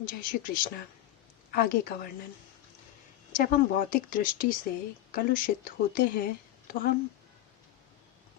जय श्री कृष्णा। आगे का वर्णन। जब हम भौतिक दृष्टि से कलुषित होते हैं तो हम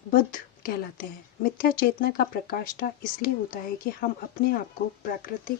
बुद्ध कहलाते हैं। मिथ्या चेतना का प्रकाष्ठा इसलिए होता है कि हम अपने आप को प्रकृति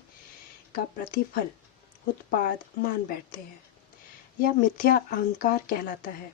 का प्रतिफल उत्पाद मान बैठते हैं। यह मिथ्या अहंकार कहलाता है।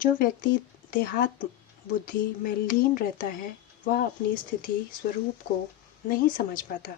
जो व्यक्ति देहात्म बुद्धि में लीन रहता है वह अपनी स्थिति स्वरूप को नहीं समझ पाता।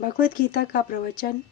भगवद गीता का प्रवचन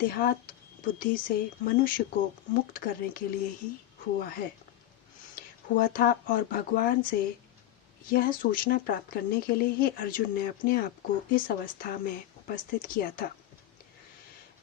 देहात बुद्धि से मनुष्य को मुक्त करने के लिए ही हुआ था और भगवान से यह सूचना प्राप्त करने के लिए ही अर्जुन ने अपने आप को इस अवस्था में उपस्थित किया था।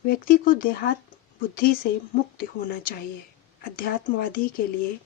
व्यक्ति को देहात बुद्धि से मुक्त होना चाहिए। अध्यात्मवादी के लिए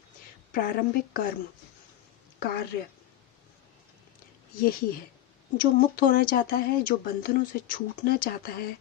प्रारंभिक कार्य यही है। जो मुक्त होना चाहता है, जो बंधनों से छूटना चाहता है,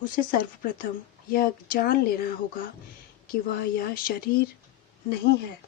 उसे सर्वप्रथम यह जान लेना होगा कि वह यह शरीर नहीं है।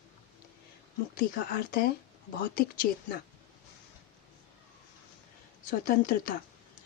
मुक्ति का अर्थ है भौतिक चेतना, स्वतंत्रता।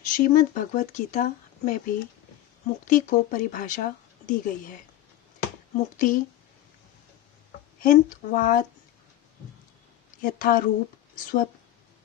श्रीमद् भगवद गीता में भी मुक्ति को परिभाषा दी गई है। मुक्ति हिंतवाद यथारूप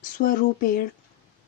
स्वरूपेण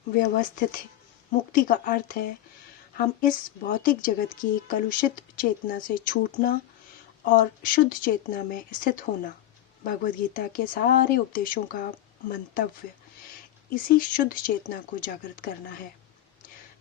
व्यवस्थित है। मुक्ति का अर्थ है हम इस भौतिक जगत की कलुषित चेतना से छूटना और शुद्ध चेतना में स्थित होना। भगवद गीता के सारे उपदेशों का मंतव्य इसी शुद्ध चेतना को जागृत करना है।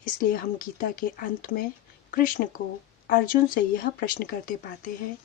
इसलिए हम गीता के अंत में कृष्ण को अर्जुन से यह प्रश्न करते पाते हैं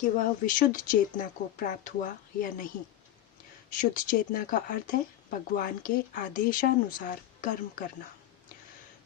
कि वह विशुद्ध चेतना को प्राप्त हुआ या नहीं। शुद्ध चेतना का अर्थ है भगवान के आदेशानुसार कर्म करना।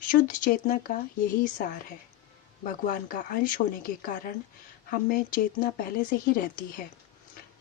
शुद्ध चेतना का यही सार है। भगवान का अंश होने के कारण हम में चेतना पहले से ही रहती है,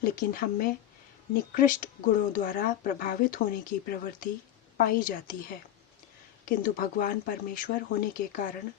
लेकिन हम में निकृष्ट गुणों द्वारा प्रभावित होने की प्रवृत्ति पाई जाती है, किंतु भगवान परमेश्वर होने के कारण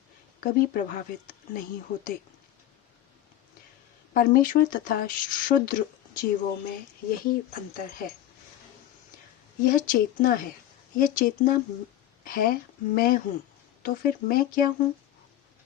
कभी प्रभावित नहीं होते। परमेश्वर तथा शूद्र जीवों में यही अंतर है। यह चेतना है। यह चेतना है मैं हूँ। तो फिर मैं क्या हूँ?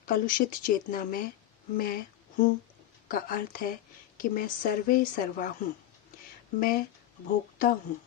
कलुषित चेतना में मैं हूँ का अर्थ है कि मैं सर्वे सर्वा हूँ। मैं भोक्ता हूँ।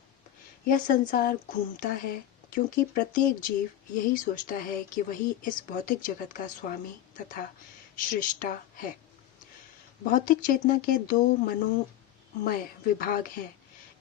यह संसार घूमता है क्योंकि प्रत्येक जीव यही सोचता है कि वही इस भौतिक जगत का स्वामी तथा सृष्टा है। भौतिक चेतना के दो मनोमय विभाग हैं।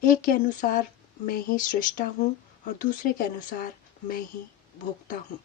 एक के अनुसार मैं ही सृष्टा हूँ और दूसरे के अनुसार मैं ही भोक्ता हूँ।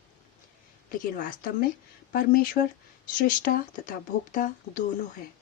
लेकिन वास्तव में परमेश्वर सृष्टा तथा भोक्ता दोनों हैं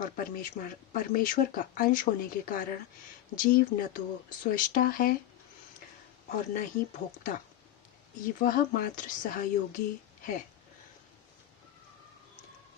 और परमेश्वर का अंश होने के कारण जीव न तो सृष्टा है और न ही भोक्ता। वह मात्र सहयोगी है।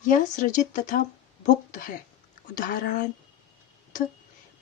यह सृजित तथा भुक्त है। उदाहरणार्थ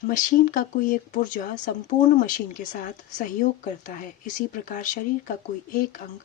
मशीन का कोई एक पुर्जा संपूर्ण मशीन के साथ सहयोग करता है। इसी प्रकार शरीर का कोई एक अंग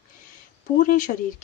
पूरे शरीर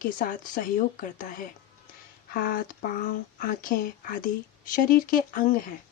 के साथ सहयोग करता है। हाथ, पांव, आँखें आदि शरीर के अंग हैं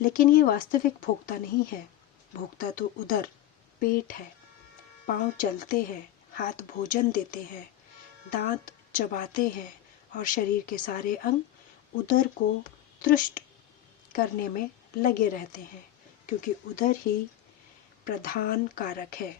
लेकिन ये वास्तविक भोक्ता नहीं है। भोक्ता तो उदर, पेट है। पांव चलते हैं, हाथ भोजन देते हैं, दांत चबाते हैं और शरीर के सारे अंग उदर को तुष्ट करने में लगे रहते हैं, क्योंकि उदर ही प्रधान कारक है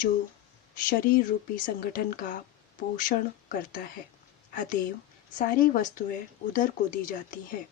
जो शरीर रूपी संगठन का पोषण करता है। अतएव सारी वस्तुएं उदर को दी जाती हैं।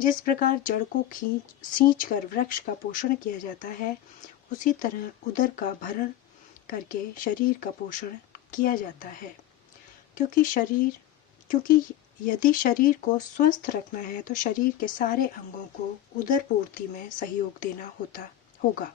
जिस प्रकार जड़ को सींच कर वृक्ष का पोषण किया जाता है, उसी तरह उदर का भरण करके शरीर का पोषण किया जाता है। क्योंकि यदि शरीर को स्वस्थ रखना है तो शरीर के सारे अंगों को उदर पूर्ति में सहयोग देना होगा।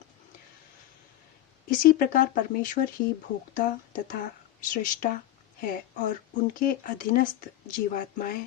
इसी प्रकार परमेश्वर ही भोक्ता तथा सृष्टा है और उनके अधीनस्थ जीवात्माएं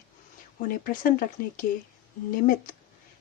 उन्हें प्रसन्न रखने के निमित्त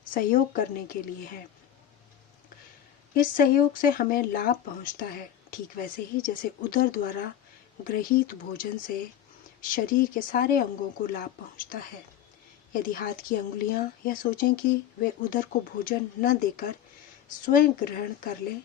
सहयोग करने के लिए है। इस सहयोग से हमें लाभ पहुंचता है, ठीक वैसे ही जैसे उदर द्वारा गृहीत भोजन से शरीर के सारे अंगों को लाभ पहुंचता है। यदि हाथ की अंगुलियां यह सोचें कि वे उदर को भोजन न देकर स्वयं ग्रहण कर लें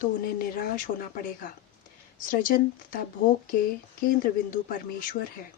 तो उन्हें निराश होना पड़ेगा। सृजन तथा भोग के केंद्र बिंदु परमेश्वर है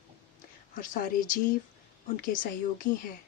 और सारे जीव उनके सहयोगी हैं।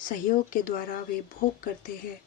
सहयोग के द्वारा वे भोग करते हैं।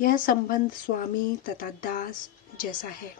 यह संबंध स्वामी तथा दास जैसा है।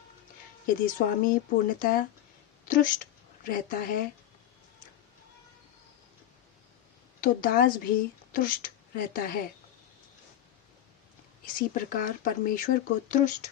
यदि स्वामी पूर्णतः तुष्ट रहता है तो दास भी तुष्ट रहता है। इसी प्रकार परमेश्वर को तुष्ट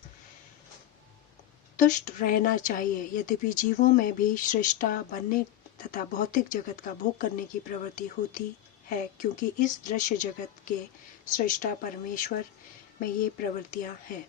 रहना चाहिए। यद्यपि जीवों में भी सृष्टा बनने तथा भौतिक जगत का भोग करने की प्रवृत्ति होती है, क्योंकि इस दृश्य जगत के सृष्टा परमेश्वर में ये प्रवृत्तियां हैं।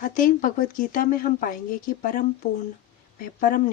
अतएव भगवत गीता में हम पाएंगे कि परम पूर्ण में परम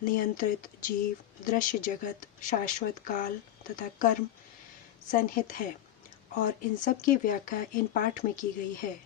नियंत्रित जीव, दृश्य जगत, शाश्वत काल तथा कर्म सन्निहित है और इन सब की व्याख्या इन पाठ में की गई है।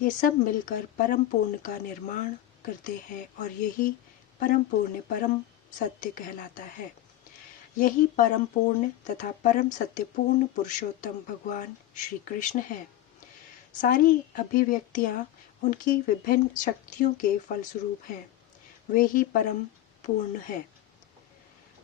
ये सब मिलकर परम पूर्ण का निर्माण करते हैं और यही परम पूर्ण परम सत्य कहलाता है। यही परम पूर्ण तथा परम सत्य पूर्ण पुरुषोत्तम भगवान श्री कृष्ण है। सारी अभिव्यक्तियां उनकी विभिन्न शक्तियों के फलस्वरूप हैं। वे ही परम पूर्ण है।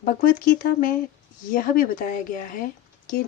भगवत गीता में यह भी बताया गया है कि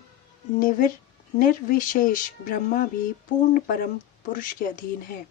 निर्विशेष ब्रह्मा भी पूर्ण परम पुरुष के अधीन है।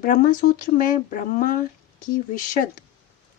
ब्रह्मा सूत्र में ब्रह्मा की विशद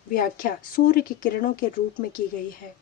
व्याख्या सूर्य की किरणों के रूप में की गई है।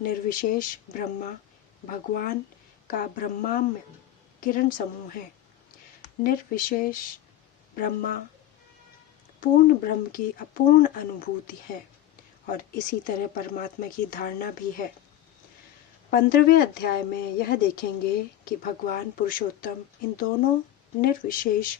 निर्विशेष ब्रह्मा भगवान का ब्रह्मांड किरण समूह है। निर्विशेष ब्रह्मा पूर्ण ब्रह्म की अपूर्ण अनुभूति है और इसी तरह परमात्मा की धारणा भी है। 15वें अध्याय में यह देखेंगे कि भगवान पुरुषोत्तम इन दोनों निर्विशेष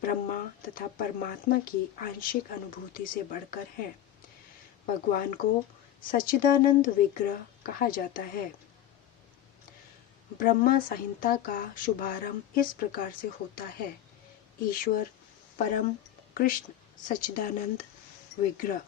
ब्रह्मा तथा परमात्मा की आंशिक अनुभूति से बढ़कर है। भगवान को सच्चिदानंद विग्रह कहा जाता है। ब्रह्मा संहिता का शुभारंभ इस प्रकार से होता है। ईश्वर परम कृष्ण सच्चिदानंद विग्रह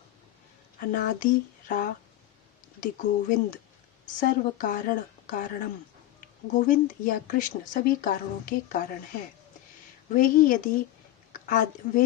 अनादिरादि गोविंद सर्व कारण कारणम। गोविंद या कृष्ण सभी कारणों के कारण है। वे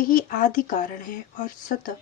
ही आदि कारण हैं और सत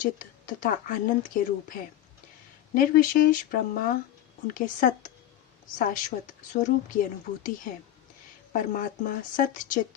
चित तथा आनंद के रूप है। निर्विशेष ब्रह्मा उनके सत शाश्वत स्वरूप की अनुभूति है। परमात्मा सत चित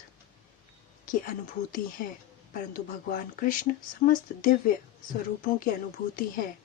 की अनुभूति है, परंतु भगवान कृष्ण समस्त दिव्य स्वरूपों की अनुभूति है।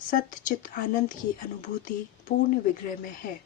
सत चित आनंद की अनुभूति पूर्ण विग्रह में है।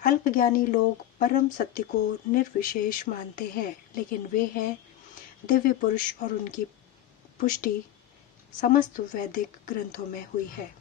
अल्पज्ञानी लोग परम सत्य को निर्विशेष मानते हैं, लेकिन वे हैं दिव्य पुरुष और उनकी पुष्टि समस्त वैदिक ग्रंथों में हुई है।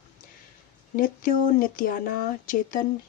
नित्यो नित्याना चेतन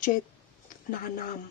चेतनानाम।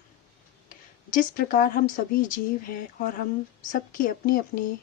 जिस प्रकार हम सभी जीव हैं और हम सबकी अपनी अपनी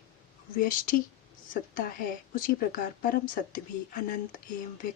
व्यष्टि सत्ता है, उसी प्रकार परम सत्य भी अनंत एवं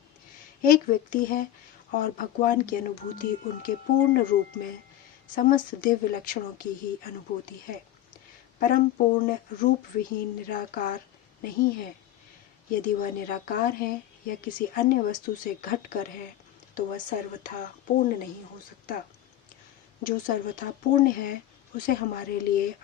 एक व्यक्ति है और भगवान की अनुभूति उनके पूर्ण रूप में समस्त दिव्य लक्षणों की ही अनुभूति है। परम पूर्ण रूप विहीन निराकार नहीं है। यदि वह निराकार है या किसी अन्य वस्तु से घटकर है तो वह सर्वथा पूर्ण नहीं हो सकता। जो सर्वथा पूर्ण है उसे हमारे लिए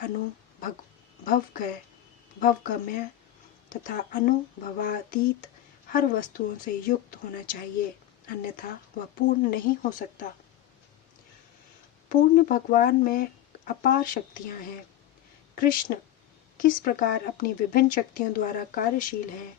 भवगम्य तथा अनुभवातीत हर वस्तुओं से युक्त होना चाहिए, अन्यथा वह पूर्ण नहीं हो सकता। पूर्ण भगवान में अपार शक्तियां हैं। कृष्ण किस प्रकार अपनी विभिन्न शक्तियों द्वारा कार्यशील है,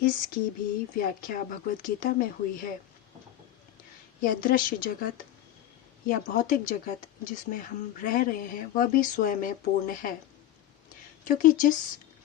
इसकी भी व्याख्या भगवत गीता में हुई है। यह दृश्य जगत या भौतिक जगत जिसमें हम रह रहे हैं वह भी स्वयं में पूर्ण है, क्योंकि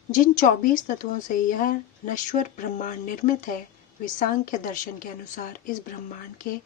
जिन 24 तत्वों से यह नश्वर ब्रह्मांड निर्मित है, वे सांख्य दर्शन के अनुसार इस ब्रह्मांड के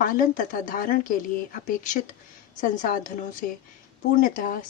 पालन तथा धारण के लिए अपेक्षित संसाधनों से पूर्णतः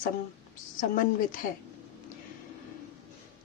समन्वित है।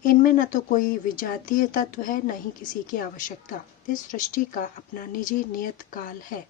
इनमें न तो कोई विजातीय तत्व है, न ही किसी की आवश्यकता। इस सृष्टि का अपना निजी नियत काल है,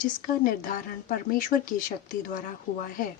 जिसका निर्धारण परमेश्वर की शक्ति द्वारा हुआ है,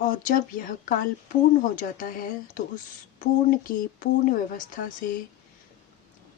और जब यह काल पूर्ण हो जाता है तो उस पूर्ण की पूर्ण व्यवस्था से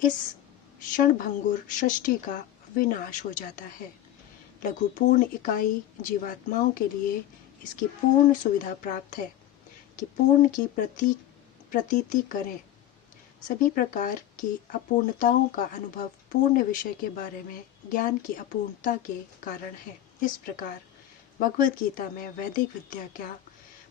इस क्षणभंगुर सृष्टि का विनाश हो जाता है। लघु पूर्ण इकाई जीवात्माओं के लिए इसकी पूर्ण सुविधा प्राप्त है कि पूर्ण की प्रतीति करें। सभी प्रकार की अपूर्णताओं का अनुभव पूर्ण विषय के बारे में ज्ञान की अपूर्णता के कारण है। इस प्रकार भगवद गीता में वैदिक विद्या का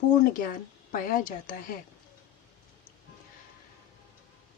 पूर्ण ज्ञान पाया जाता है।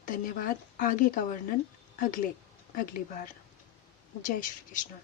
धन्यवाद। आगे का वर्णन अगली बार। जय श्री कृष्ण।